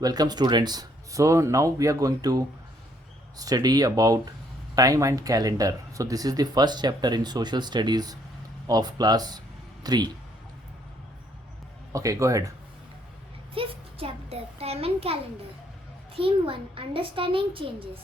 Welcome students. So now we are going to study about time and calendar. So this is the first chapter in social studies of class 3. Okay, go ahead. Fifth chapter, Time and Calendar. Theme 1, Understanding Changes.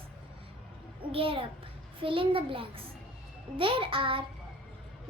Gear up, fill in the blanks. There are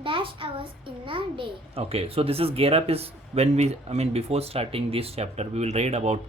dash hours in a day. Okay, so this is gear up is when before starting this chapter we will read about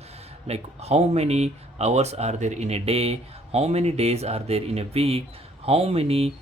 like how many hours are there in a day, how many days are there in a week, how many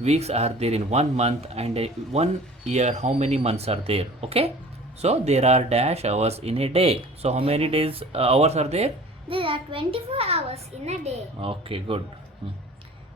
weeks are there in 1 month, and 1 year how many months are there. Okay, so there are dash hours in a day. So how many days hours are there? There are 24 hours in a day. Okay, good.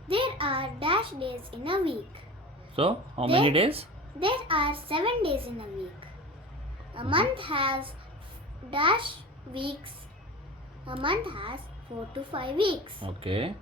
There are dash days in a week. So how many days? There are 7 days in a week. A month has dash weeks. A month has 4 to 5 weeks. Okay.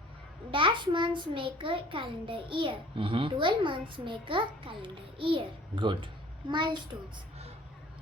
Dash months make a calendar year. 12 months make a calendar year. Good. Milestones.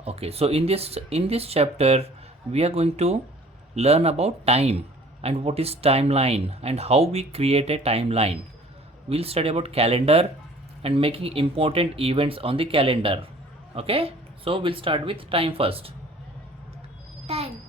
Okay, so in this chapter we are going to learn about time and what is timeline and how we create a timeline. We'll study about calendar and making important events on the calendar. Okay, so we'll start with time first. Time.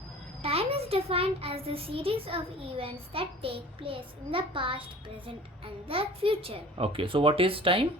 Time is defined as the series of events that take place in the past, present, and the future. Okay, so what is time?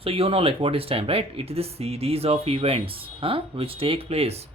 So you know like what is time, right? It is a series of events which take place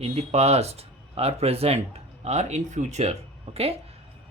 in the past or present or in future. Okay,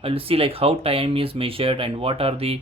I'll see like how time is measured and what are the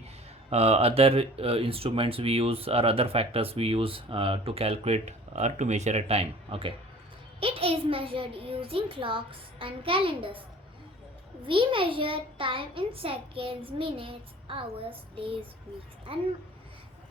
other instruments we use or other factors we use to calculate or to measure a time. Okay. It is measured using clocks and calendars. We measure time in seconds, minutes, hours, days, weeks, and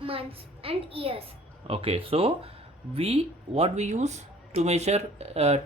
months and years. Okay, so what we use to measure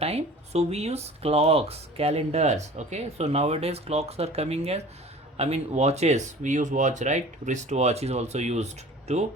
time? So we use clocks, calendars. Okay, so nowadays clocks are coming as, watches. We use watch, right? Wrist watch is also used to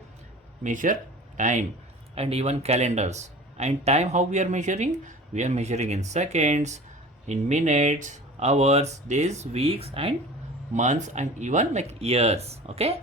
measure time, and even calendars. And time, how we are measuring? We are measuring in seconds, in minutes, hours, days, weeks, and months, and even like years. Okay.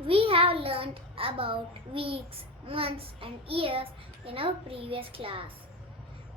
We have learned about weeks, months, and years in our previous class.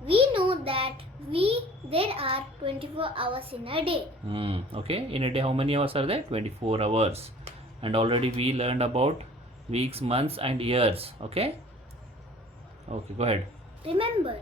We know that there are 24 hours in a day. Okay, in a day how many hours are there? 24 hours. And already we learned about weeks, months, and years. Okay. Okay, go ahead. Remember,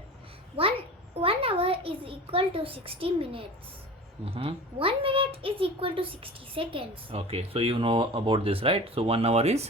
one hour is equal to 60 minutes. 1 minute is equal to 60 seconds. Okay, so you know about this, right? So 1 hour is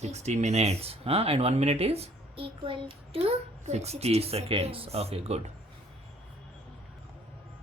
60 minutes, and 1 minute is equal to 60 seconds. Okay, good.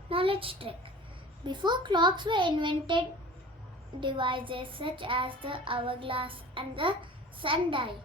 Knowledge trick. Before clocks were invented, devices such as the hourglass and the sundial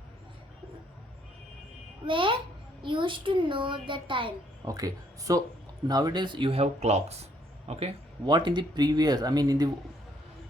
were used to know the time. Okay, so nowadays you have clocks. Okay, what in the previous, in the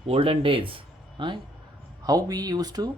olden days, how we used to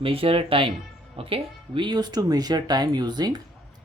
measure a time? Okay, we used to measure time using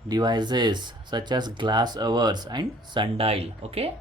devices such as glass hours and sundial. Okay.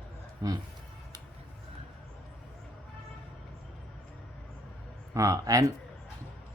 And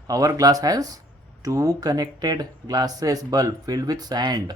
our glass has two connected glasses bulb filled with sand.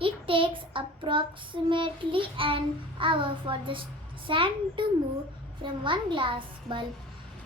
It takes approximately an hour for the sand to move from one glass bulb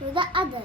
to the other.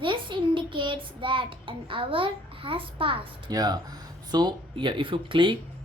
This indicates that an hour has passed. Yeah. So yeah, if you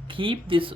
keep this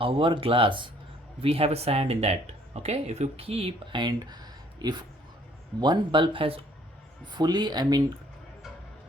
hourglass, we have a sand in that. Okay. If you keep, and if one bulb has fully,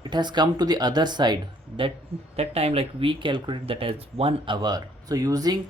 it has come to the other side, that time like we calculate that as 1 hour. So using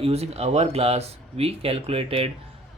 using hourglass, we calculated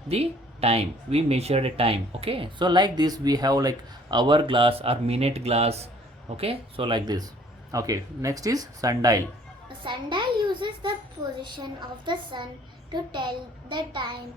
the time, we measured a time. Okay, so like this we have like hourglass or minute glass. Okay, so like this. Okay, next is sundial. A sundial uses the position of the sun to tell the time.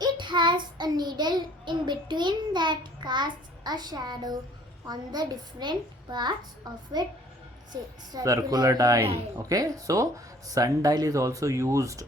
It has a needle in between that casts a shadow on the different parts of its circular dial. Okay, so sundial is also used.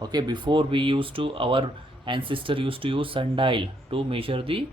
Okay, before we used to, our ancestor used to use sundial to measure the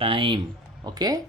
time. Okay,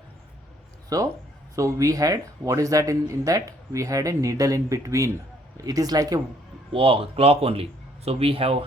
so we had, what is that, in that we had a needle in between. It is like a clock only. So we have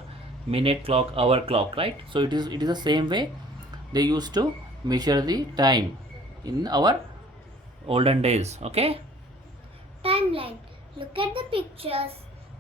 minute clock, hour clock, right? So it is the same way they used to measure the time in our olden days. Okay. Timeline. Look at the pictures.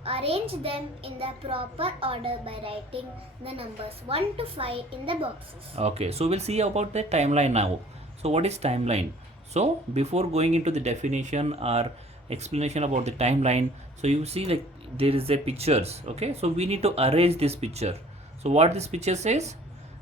Arrange them in the proper order by writing the numbers 1 to 5 in the boxes. Okay, so we'll see about the timeline now. So what is timeline? So before going into the definition or explanation about the timeline, so you see, like, there is a pictures. Okay, so we need to arrange this picture. So what this picture says,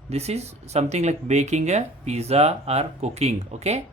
this is something like baking a pizza or cooking. Okay,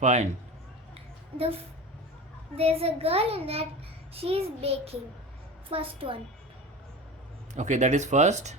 fine. There's a girl in that, she is baking. First one. Okay, that is first,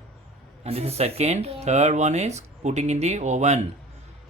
and this is second. Second. Third one is putting in the oven.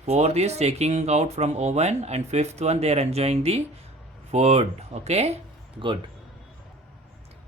Fourth is taking out from oven, and fifth one they are enjoying the food. Okay, good.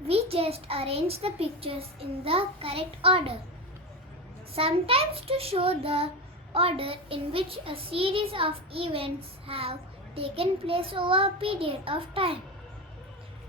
We just arrange the pictures in the correct order. Sometimes to show the order in which a series of events have taken place over a period of time.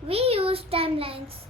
We use timelines.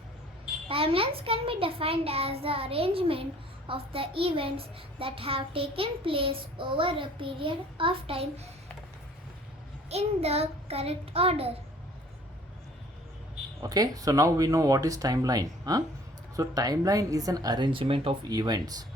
Timelines can be defined as the arrangement of the events that have taken place over a period of time in the correct order. Okay, so now we know what is timeline. So timeline is an arrangement of events.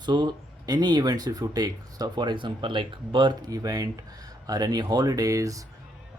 So any events if you take, so for example, like birth event or any holidays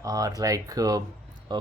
or like a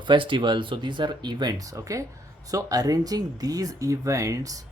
festival, so these are events. Okay, so arranging these events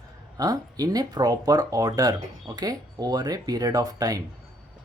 in a proper order, okay, over a period of time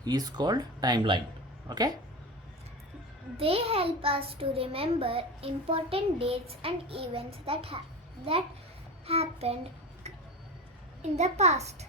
is called timeline. Okay. They help us to remember important dates and events that happened in the past.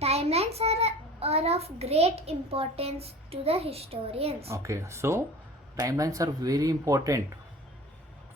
Timelines are of great importance to the historians. Okay, so timelines are very important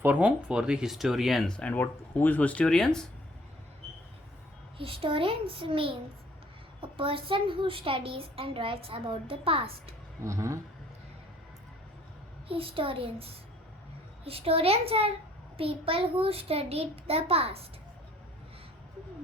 for whom? For the historians. And who is historians? Historians means a person who studies and writes about the past. Historians. Historians are people who studied the past.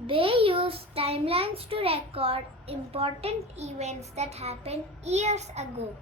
They use timelines to record important events that happened years ago.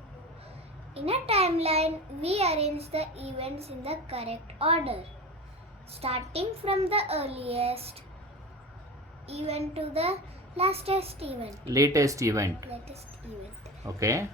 In a timeline, we arrange the events in the correct order, starting from the earliest event to the latest event. Latest event. Okay.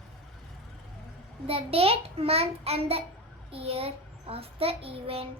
The date, month, and the year of the event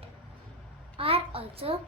are also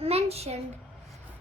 mentioned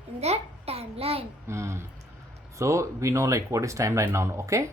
in the timeline. So we know, like, what is timeline now. Okay.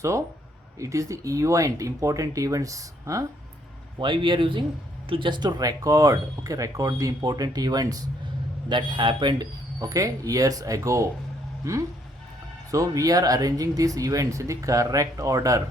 So it is the event, important events. Why we are using? To record. Okay, record the important events that happened, okay, years ago. So we are arranging these events in the correct order.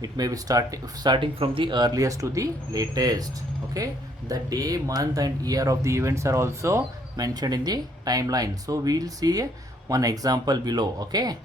It may be starting from the earliest to the latest. Okay, the day, month, and year of the events are also mentioned in the timeline. So we'll see one example below. Okay.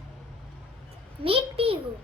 Meet Pihu.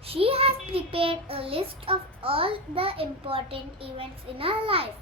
She has prepared a list of all the important events in her life.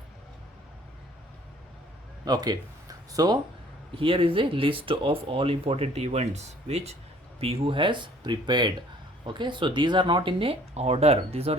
Okay, so here is a list of all important events which Pihu has prepared. Okay, so these are not in a order, these are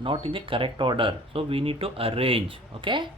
not in the correct order, so we need to arrange. Okay.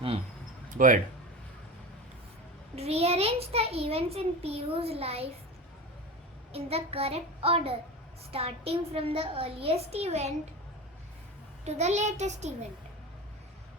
Go ahead. Rearrange the events in Pihu's life in the correct order, starting from the earliest event to the latest event.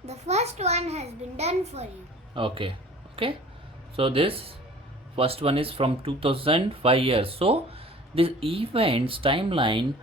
The first one has been done for you. Okay. So this first one is from 2005 years. So this events timeline,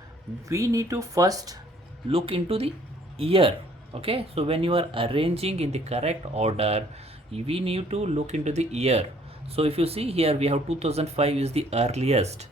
we need to first look into the year. Okay, so when you are arranging in the correct order, we need to look into the year. So if you see here, we have 2005 is the earliest,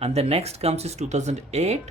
and the next comes is 2008,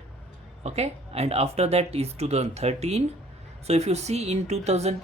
okay, and after that is 2013. So if you see in 2000,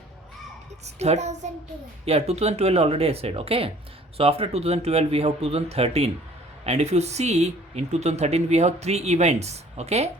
It's 2012. yeah, 2012 already I said, okay. So after 2012 we have 2013, and if you see in 2013 we have 3 events, okay.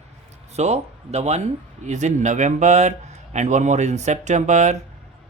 So the one is in November, and one more is in September,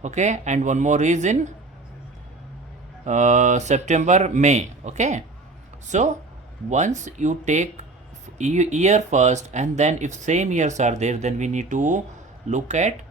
okay, and one more is in September, May, okay. So once you take year first, and then if same years are there, then we need to look at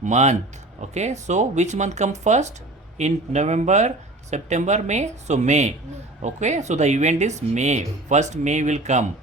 month, okay. So which month come first in November, September, May? So May, okay. So the event is May, first May will come,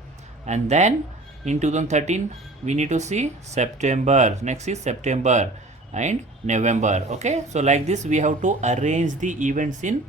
and then in 2013 we need to see September, next is September and November, okay. So like this we have to arrange the events in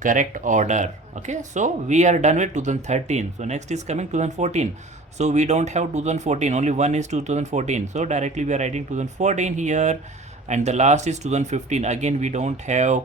correct order, okay. So we are done with 2013. So next is coming 2014. So we don't have 2014, only one is 2014, so directly we are writing 2014 here, and the last is 2015. Again we don't have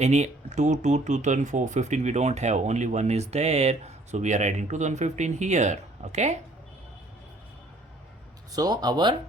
any 2015 we don't have, only one is there, so we are writing 2015 here, okay. So our,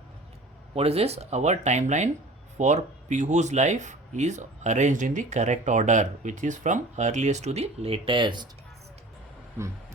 what is this, our timeline for Pihu's life is arranged in the correct order, which is from earliest to the latest.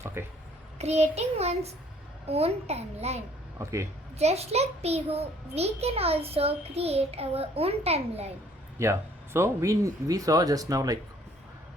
Okay. Creating one's own timeline. Okay. Just like Pihu, we can also create our own timeline. Yeah. So we saw just now, like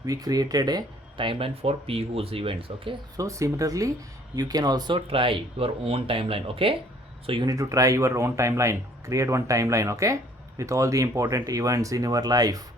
we created a timeline for Pihu's events. Okay. So similarly, you can also try your own timeline. Okay. So you need to try your own timeline. Create one timeline. Okay, with all the important events in your life,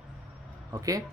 okay.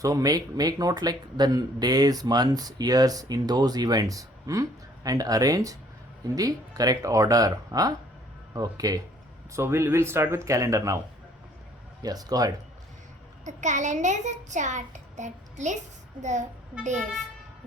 So make note like the days, months, years in those events, and arrange in the correct order, okay. So we'll start with calendar now. Yes, go ahead. A calendar is a chart that lists the days,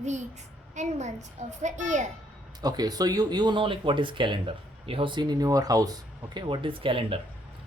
weeks and months of a year. Okay, so you know like what is calendar, you have seen in your house, okay. What is calendar?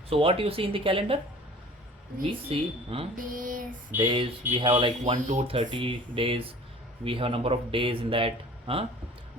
So what you see in the calendar? We see days. We have like 1 to 30 days. We have number of days in that.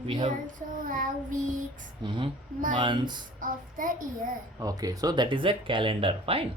We also have weeks, months of the year. Okay, so that is a calendar. Fine.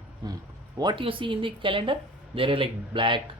What you see in the calendar? There are like black.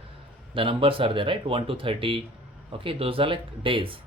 The numbers are there, right? 1 to 30. Okay, those are like days.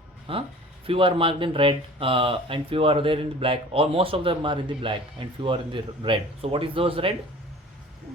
Few are marked in red, and few are there in the black, or most of them are in the black and few are in the red. So what is those red?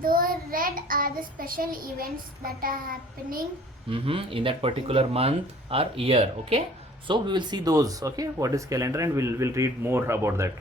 Those red are the special events that are happening in that particular month or year, okay. So we will see those, okay, what is calendar, and we'll read more about that.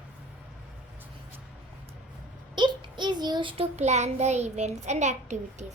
It is used to plan the events and activities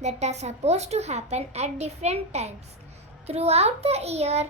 that are supposed to happen at different times throughout the year.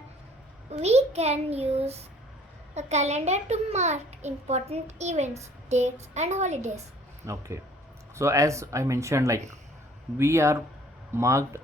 We can use a calendar to mark important events, dates and holidays. Okay, so as I mentioned, like we are marked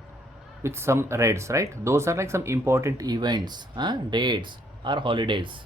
with some reds, right? Those are like some important events, dates or holidays,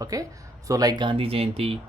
okay. So like Gandhi Jayanti,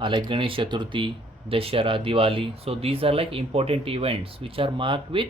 like Ganesh Chaturthi, Dashara, Diwali. So these are like important events which are marked with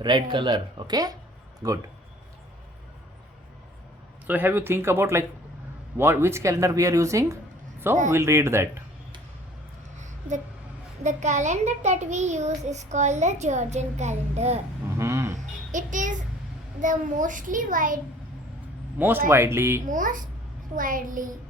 red color, okay. Good. So have you think about like which calendar we are using? So we'll read that. The calendar that we use is called the Georgian calendar. It is the most widely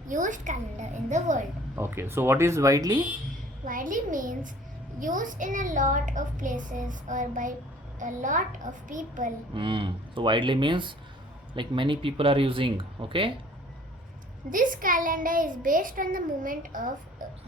used calendar in the world. Okay, so what is widely? Widely means used in a lot of places or by a lot of people. So widely means like many people are using, okay. This calendar is based on the movement of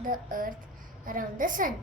the earth around the sun.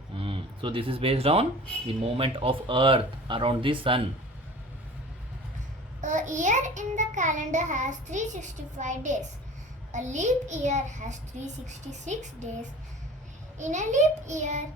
So this is based on the movement of earth around the sun. A year in the calendar has 365 days. A leap year has 366 days. In a leap year,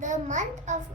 the month of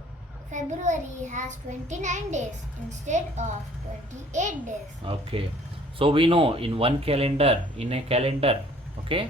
February has 29 days instead of 28 days. Okay, so we know in a calendar, okay,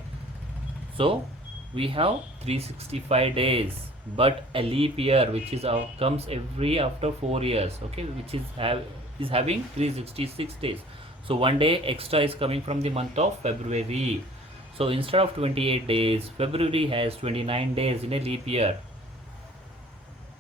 so we have 365 days, but a leap year which is comes every after 4 years, okay, which is having 366 days. So one day extra is coming from the month of February. So instead of 28 days, February has 29 days in a leap year.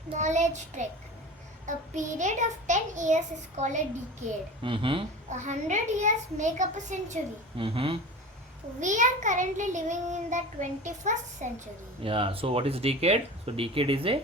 Knowledge trick. A period of 10 years is called a decade. Mm-hmm. 100 years make up a century. Mm-hmm. We are currently living in the 21st century. Yeah. So what is decade? So decade is a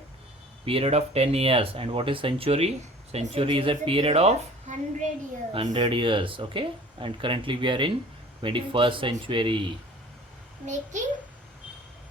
period of 10 years. And what is century? Century is a period of 100 years. 100 years. Okay. And currently we are in 21st century.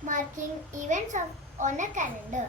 Marking events on a calendar.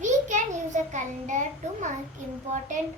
We can use a calendar to mark important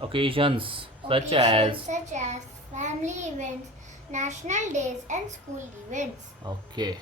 Occasions such occasions as. such as family events, national days, and school events. Okay.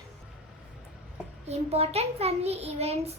Important family events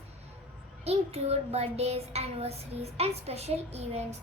include birthdays, anniversaries, and special events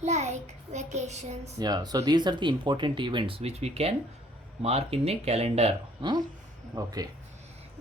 like vacations. Yeah. So these are the important events which we can mark in a calendar. Okay.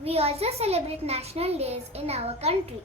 We also celebrate national days in our country.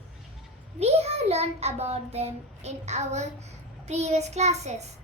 We have learned about them in our previous classes.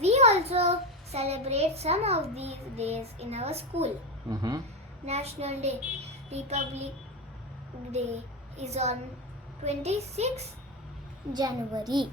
We also celebrate some of these days in our school. Mm-hmm. National Day, Republic Day is on 26th January.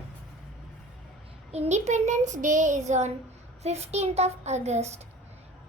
Independence Day is on 15th of August.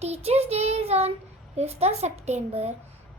Teachers' Day is on 5th of September.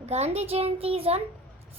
Gandhi Jayanti is on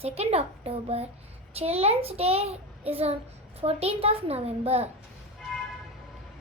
2nd October. Children's Day is on 14th of November.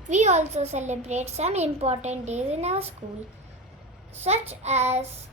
We also celebrate some important days in our school, such as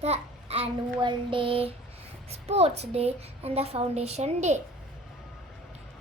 the Annual Day, Sports Day, and the Foundation Day.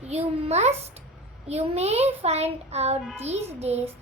You may find out these days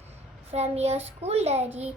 from your school diary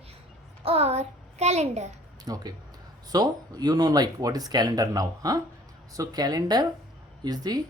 or calendar. Okay. So you know like what is calendar now, huh? So calendar is the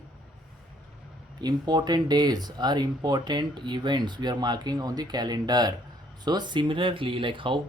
important days or important events we are marking on the calendar. So similarly, like how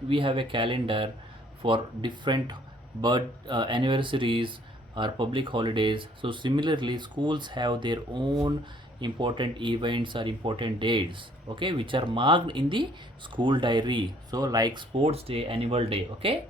we have a calendar for different birth anniversaries or public holidays. So similarly, schools have their own important events or important dates, okay, which are marked in the school diary. So like sports day, annual day. Okay,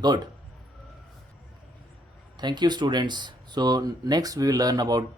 good. Thank you, students. So next we will learn about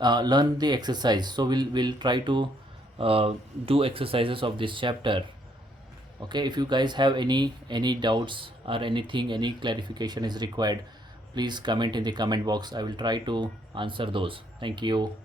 learn the exercise. So we'll try to do exercises of this chapter. Okay, if you guys have any doubts or anything, any clarification is required, please comment in the comment box. I will try to answer those. Thank you.